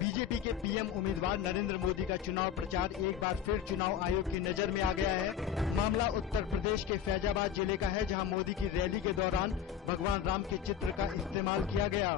BJP के PM उम्मीदवार नरेंद्र मोदी का चुनाव प्रचार एक बार फिर चुनाव आयोग की नजर में आ गया है। मामला उत्तर प्रदेश के फैजाबाद जिले का है, जहां मोदी की रैली के दौरान भगवान राम के चित्र का इस्तेमाल किया गया।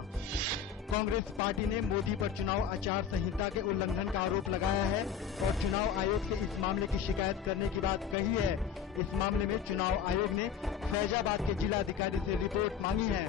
कांग्रेस पार्टी ने मोदी पर चुनाव आचार संहिता के उल्लंघन का आरोप लगाया है और चुनाव आयोग से इस मामले की शिकायत करने की बात कही है। इस मामले में चुनाव आयोग ने फैजाबाद के जिलाधिकारी से रिपोर्ट मांगी है।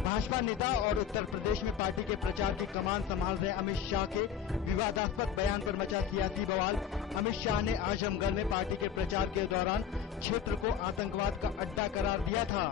भाजपा नेता और उत्तर प्रदेश में पार्टी के प्रचार की कमान संभाल रहे अमित शाह के विवादास्पद बयान पर मचा सियासी बवाल। अमित शाह ने आजमगढ़ में पार्टी के प्रचार के दौरान क्षेत्र को आतंकवाद का अड्डा करार दिया था।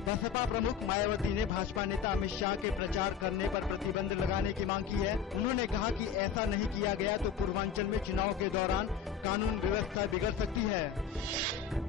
बसपा प्रमुख मायावती ने भाजपा नेता अमित शाह के प्रचार करने पर प्रतिबंध लगाने की मांग की है। उन्होंने कहा कि ऐसा नहीं किया गया तो पूर्वांचल में चुनाव के दौरान कानून व्यवस्था बिगड़ सकती है।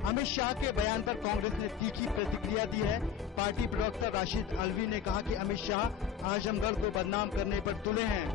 अमित शाह के बयान पर कांग्रेस ने तीखी प्रतिक्रिया दी है। पार्टी प्रवक्ता राशिद अलवी ने कहा कि अमित शाह आजमगढ़ को बदनाम करने पर तुले हैं।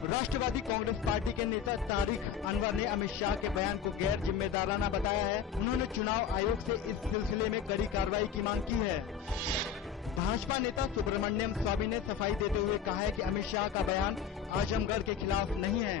राष्ट्रवादी कांग्रेस पार्टी के नेता तारिक अनवर ने अमित शाह के बयान को गैर जिम्मेदाराना बताया है। उन्होंने चुनाव आयोग से इस सिलसिले में कड़ी कार्रवाई की मांग की है। भाजपा नेता सुब्रमण्यम स्वामी ने सफाई देते हुए कहा है कि अमित शाह का बयान आजमगढ़ के खिलाफ नहीं है।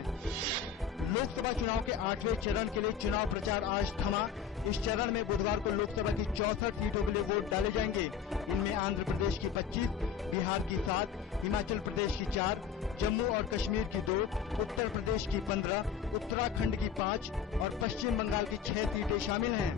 लोकसभा चुनाव के 8वें चरण के लिए चुनाव प्रचार आज थमा। इस चरण में बुधवार को लोकसभा की 64 सीटों के लिए वोट डाले जाएंगे। इनमें आंध्र प्रदेश की 25, बिहार की 7, हिमाचल प्रदेश की 4, जम्मू और कश्मीर की 2, उत्तर प्रदेश की 15, उत्तराखंड की 5 और पश्चिम बंगाल की 6 सीटें शामिल हैं।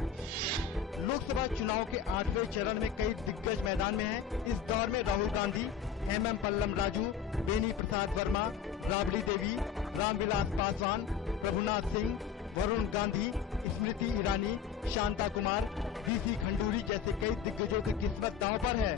लोकसभा चुनाव के 8वें चरण में कई दिग्गज मैदान में हैं। इस दौर में राहुल गांधी, एमएम पल्लम राजू, बेनी प्रसाद वर्मा, राबड़ी देवी, रामविलास पासवान, प्रभुनाथ सिंह, वरुण गांधी, स्मृति ईरानी, शांता कुमार, डीसी खंडूरी जैसे कई दिग्गजों की किस्मत दांव पर है।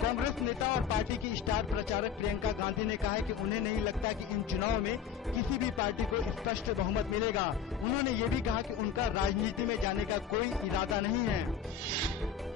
कांग्रेस नेता और पार्टी की स्टार प्रचारक प्रियंका गांधी ने कहा है कि उन्हें नहीं लगता कि इन चुनाव में किसी भी पार्टी को स्पष्ट बहुमत मिलेगा। उन्होंने ये भी कहा कि उनका राजनीति में जाने का कोई इरादा नहीं है।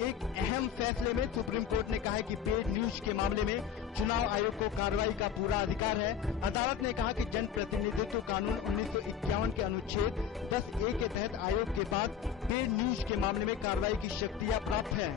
एक अहम फैसले में सुप्रीम कोर्ट ने कहा है कि पेड न्यूज के मामले में चुनाव आयोग को कार्रवाई का पूरा अधिकार है। अदालत ने कहा कि जन प्रतिनिधित्व कानून 1951 के अनुच्छेद 10A के तहत आयोग के पास पेड न्यूज के मामले में कार्रवाई की शक्तियां प्राप्त है।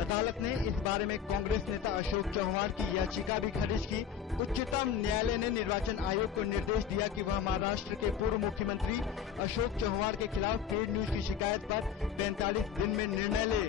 अदालत ने इस बारे में कांग्रेस नेता अशोक चौहान की याचिका भी खारिज की। उच्चतम न्यायालय ने निर्वाचन आयोग को निर्देश दिया कि वह महाराष्ट्र के पूर्व मुख्यमंत्री अशोक चौहान के खिलाफ पेड न्यूज की शिकायत पर 45 दिन में निर्णय ले।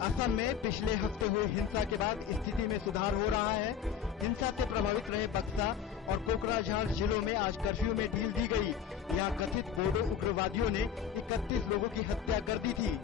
असम में पिछले हफ्ते हुई हिंसा के बाद स्थिति में सुधार हो रहा है। हिंसा से प्रभावित रहे बक्सा और कोकराझार जिलों में आज कर्फ्यू में ढील दी गई। यहाँ कथित बोडो उग्रवादियों ने 31 लोगों की हत्या कर दी थी।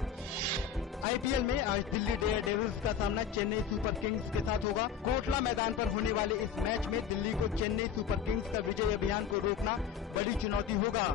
आईपीएल में आज दिल्ली डेयर डेविल्स का सामना चेन्नई सुपर किंग्स के साथ होगा। कोटला मैदान पर होने वाले इस मैच में दिल्ली को चेन्नई सुपर किंग्स का विजय अभियान को रोकना बड़ी चुनौती होगा।